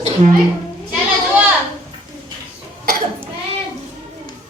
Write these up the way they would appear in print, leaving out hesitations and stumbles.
ચાલો જુઓ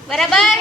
બરાબર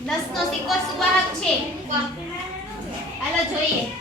10 નો સિક્કો સુવાહક છે હાલો જોઈએ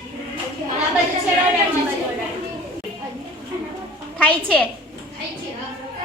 આ બાજુ થાય છે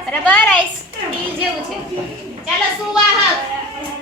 બરાબર આ સ્ટીલ જેવું છે ચાલો સુવાહક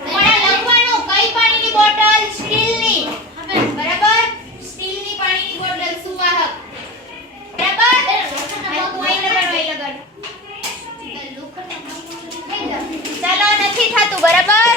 તમારે લખવાનું કઈ પાણીની બોટલ સ્ટીલની બરાબર સ્ટીલની પાણીની બોટલ સુવાહક બરાબર કોઈ લગડ ચાલો નથી થાતું બરાબર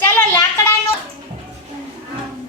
ચાલો લાકડાનું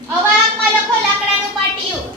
અવાહકમાં લખો લાકડાનું પાટિયું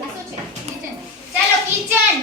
આ શું છે ચાલો કિચન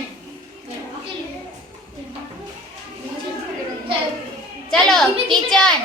ચાલો કિચન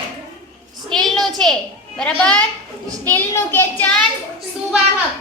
સ્ટીલનું છે બરાબર સ્ટીલનું કિચન સુવાહક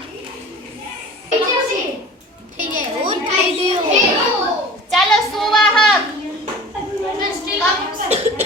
ચાલો સુવાહક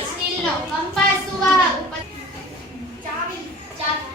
સ્ટીલનો કંપાસ સુવાહક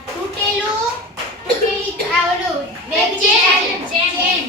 તૂટેલી આવડું બેગ ચેન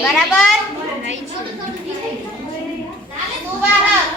બરાબર સુવાહક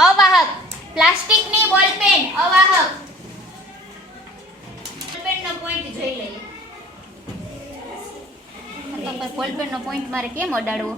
અવાહક પ્લાસ્ટિકની બોલપેન અવાહક બોલપેનનો પોઈન્ટ જોઈ લઈએ તો પર બોલપેનનો પોઈન્ટ મારે કેમ અડાડવો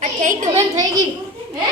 આ થઈ તો બંધ થઈ ગઈ હે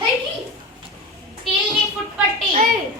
થઈ ગઈ સ્ટીલની ફૂટપટ્ટી હે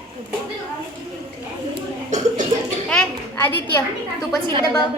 આદિત્ય તું પછી દબાવ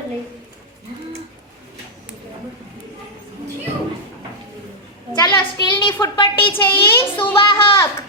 ચાલો સ્ટીલની ફૂટપટ્ટી છે ઈ સુવાહક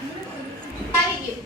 આવી ગયું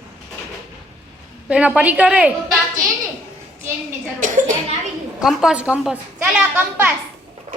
એના પરિકરે ચેનની જરૂર છે ચેન આવી ગયું કંપાસ કંપાસ ચાલો કંપાસ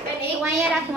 અહીંયા રાખો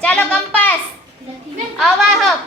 ચાલો કંપાસ અવાહક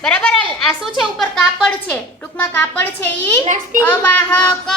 બરાબર આ શું છે ઉપર કાપડ છે ટૂંકમાં કાપડ છે ઈ અવાહક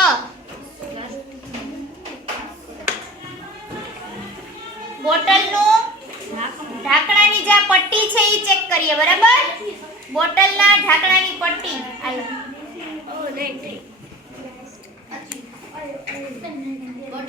બોટલનું ઢાંકણાની જે પટ્ટી છે ઈ ચેક કરીએ બરાબર બોટલના ઢાંકણાની પટ્ટી હાલો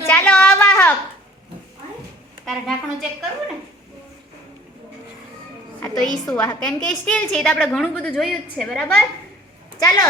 ચાલો અવાહક તારે ઢાંકણું ચેક કરવું ને આ તો ઈ સુવાહક કેમ કે સ્ટીલ છે તો આપણે ઘણું બધું જોયું જ છે બરાબર ચાલો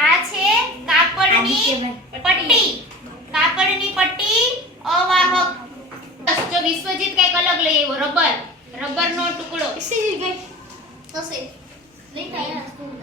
આ છે કાપડની પટ્ટી અવાહક જો વિશ્વજીત કઈક અલગ લઈ આવ્યો રબરનો ટુકડો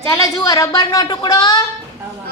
ચાલો જુઓ રબરનો ટુકડો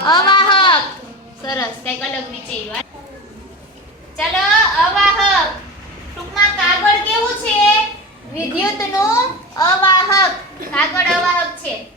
અવાહક સરસ કઈક અલગ નીચે ચાલો અવાહક ટૂંકમાં કાગળ કેવું છે વિદ્યુતનું અવાહક કાગળ અવાહક છે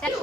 ચાલો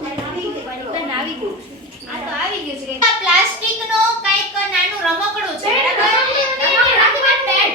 આવી ગયું આ તો આવી ગયું છે પ્લાસ્ટિકનો કઈક નાનું રમકડું છે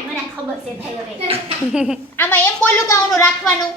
મને ખબર છે ભાઈ હવે આમાં એમ બોલું કે આનું રાખવાનું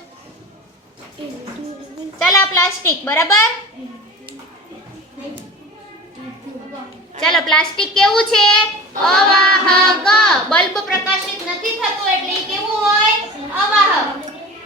ચાલો પ્લાસ્ટિક બરાબર ચાલો પ્લાસ્ટિક કેવું છે અવાહક બલ્બ પ્રકાશિત નથી થતું એટલે ઈ કેવું હોય અવાહક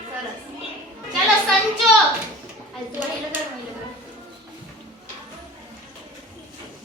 સરસ ચાલો સંચો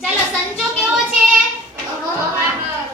ચાલો સંચો કેવો છે અવાહક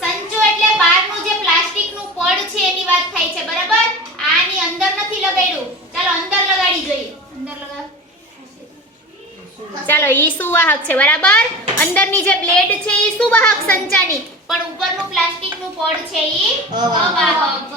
સંચો એટલે બહારનું જે પ્લાસ્ટિકનું પડ છે એની વાત થાય છે બરાબર આની અંદર નથી લગાડ્યું ચાલો અંદર લગાડી જોઈએ અંદર લગાવ ચાલો ઈ સુવાહક છે બરાબર અંદરની જે બ્લેડ છે ઈ સુવાહક સંચાની પણ ઉપરનું પ્લાસ્ટિકનું પડ છે ઈ અવાહક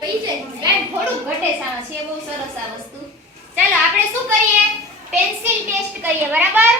કઈ છે બેન થોડું ઘટે સામાં છે બહુ સરસ આ વસ્તુ ચાલો આપણે શું કરીએ પેન્સિલ ટેસ્ટ કરીએ બરાબર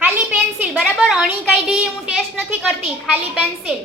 ખાલી પેન્સિલ બરાબર અણી કાઢી હું ટેસ્ટ નથી કરતી ખાલી પેન્સિલ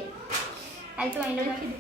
હાલ તો અહીં લખી દે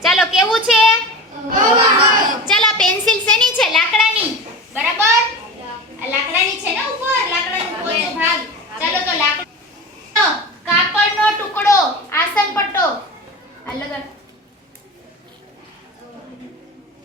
ચાલો કેવું છે અવાહક ચાલો પેન્સિલ શેની છે લાકડાની બરાબર આ લાકડાની છે ને ઉપર લાકડાનો પોચો ભાગ ચાલો તો લાકડો કાપડનો ટુકડો આસન પટ્ટો આ લગાડ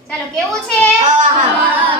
ચાલો કેવું છે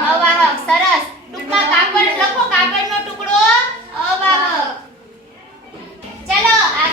અવાહક સરસ ટૂંકમાં કાપડ લખો કાપડનો ટુકડો અવાહક ચાલો આ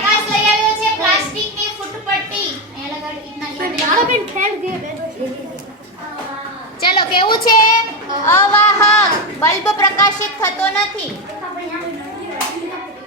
ચમચી.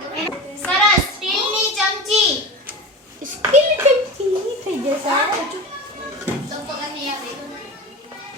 સરસ. સ્ટીલની ચમચી.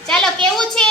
ચાલો કેવું છે?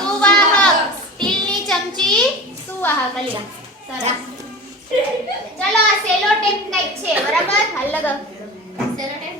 સુવાહક. સ્ટીલની ચમચી સુવાહક. અલિયા સરસ. ચાલો આ સેલો ટેપ ટાઈપ છે બરાબર. હાલ લગાવ સેલો ટેપ.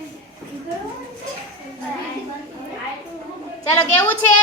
ચાલો કેવું છે?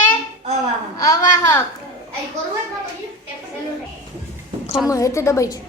અવાહક. ખમો હેતે દબાઈ છે.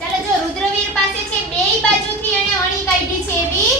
ચાલો જો રુદ્રવીર પાસે છે બેય બાજુથી એને અણી કાઢી છે એવી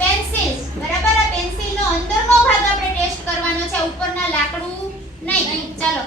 પેન્સિલ બરાબર. આ પેન્સિલનો અંદરનો ભાગ આપણે ટેસ્ટ કરવાનો છે, ઉપરના લાકડું નહીં. ચાલો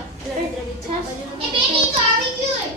એ બેની તો આવી ગયું.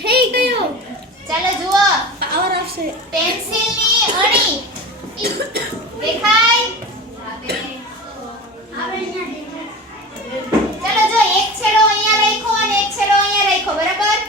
થઈ ગયો. ચાલો જુઓ પાવર આવશે. પેન્સિલની અણી દેખાય. ચાલો જો એક છેડો અહીંયા રાખ્યો અને એક છેડો અહીંયા રાખ્યો બરાબર.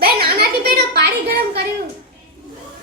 બેન આનાથી પેલો પાણી ગરમ કર્યું.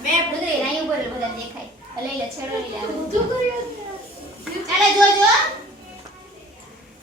બે બધે અહીં ઉપર બધા દેખાય. લઈ લે છેડો લઈ લે. ચાલો જો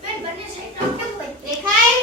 બેન બંને સાઈડ રાખો. દેખાય.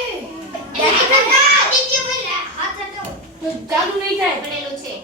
તો ચાલુ નહીં થાય. બનેલું છે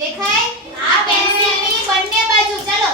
દેખાય. આ પેન્સિલની બંને બાજુ ચાલો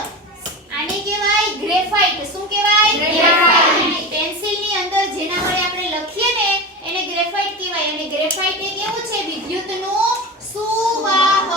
આને કહેવાય ગ્રેફાઇટ. શું કહેવાય? ગ્રેફાઇટ. પેન્સિલની અંદર જેના વડે આપણે લખીએ ને એને ગ્રેફાઇટ કહેવાય. અને ગ્રેફાઇટ એ કેવું છે? વિદ્યુતનું સુવાહક.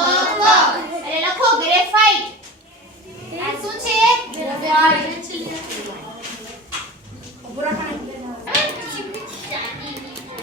એટલે લખો ગ્રેફાઇટ. આ શું છે?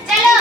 ચાલો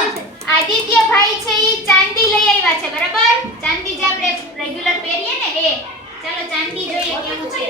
આદિત્યભાઈ છે ઈ ચાંદી લઈ આવ્યા છે બરાબર. ચાંદી જે આપણે રેગ્યુલર પહેરીએ ને એ. ચાલો ચાંદી જોઈએ કેવું છે.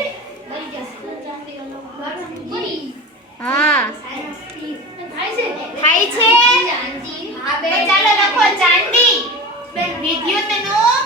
હા થાય છે. તો ચાલો લખો ચાંદી વિદ્યુતનું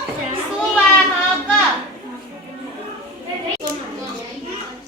સુવાહક.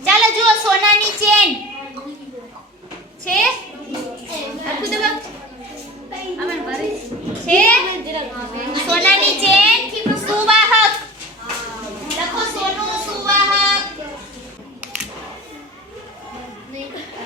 ચાલો જુઓ સોનાની ચેન છે. આખું દબાવ છે. સોનાની ચેન સુવાહક. લખો સોનું સુવાહક.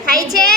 થાય છે.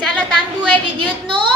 ચાલો તાંબુ એ વિદ્યુતનું